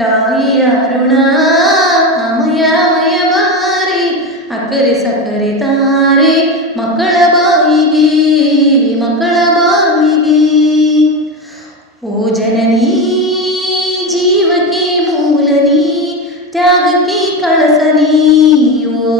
ತಾಯಿಯ ಋಣ ಅಮಯಮಯ ಬಾರಿ ಅಕ್ಕರೆ ಸಕ್ಕರೆ ತಾರೆ ಮಕ್ಕಳ ಬಾಯಿಗೆ ಮಕ್ಕಳ ಬಾಯಿಗೆ. ಓ ಜನನೀ ಜೀವಕ್ಕೆ ಮೂಲನಿ ತ್ಯಾಗಕ್ಕೆ ಕಳಸನಿ ಓ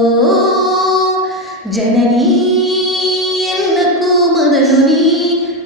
ಜನನೀ ಎಲ್ಲಕ್ಕೂ ಮೊದಲು ನೀ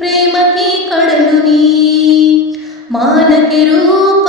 ಪ್ರೇಮಕ್ಕೆ ಕಡಲು ನೀ. ಮಾನಕ್ಕೆ ರೂಪ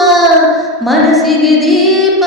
ಮನಸ್ಸಿಗೆ ದೀಪ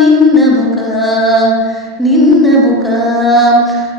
ನಿನ್ನ ಮುಖ ನಿನ್ನ ಮುಖ.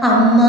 ಅಮ್ಮ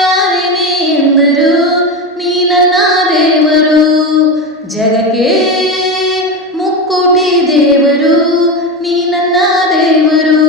ಯಾರೇನೇ ಎಂದರು ನೀ ನನ್ನ ದೇವರು ಜಗಕ್ಕೆ ಮುಕ್ಕೋಟಿ ದೇವರು ನೀ ನನ್ನ ದೇವರು.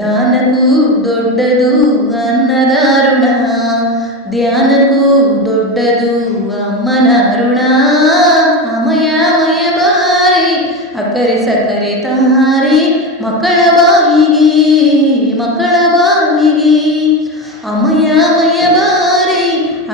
ದಾನಕ್ಕೂ ದೊಡ್ಡದು ಅನ್ನದ ಋಣ ಧ್ಯಾನಕ್ಕೂ ದೊಡ್ಡದು ಅಮ್ಮನ ಋಣ. ಅಮಯಮಯ ಬಾರಿ ಅಕ್ಕರೆ ಸಕ್ಕರೆ ತಾರೆ ಮಕ್ಕಳ ಬಾಯಿಗೆ ಮಕ್ಕಳ ಬಾಯಿಗೆ. ಅಮಯಮಯ ಬಾರಿ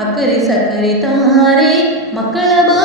ಅಕ್ಕರೆ ಸಕ್ಕರೆ ತಾರೆ ಮಕ್ಕಳ ಬಾಯಿಗೆ.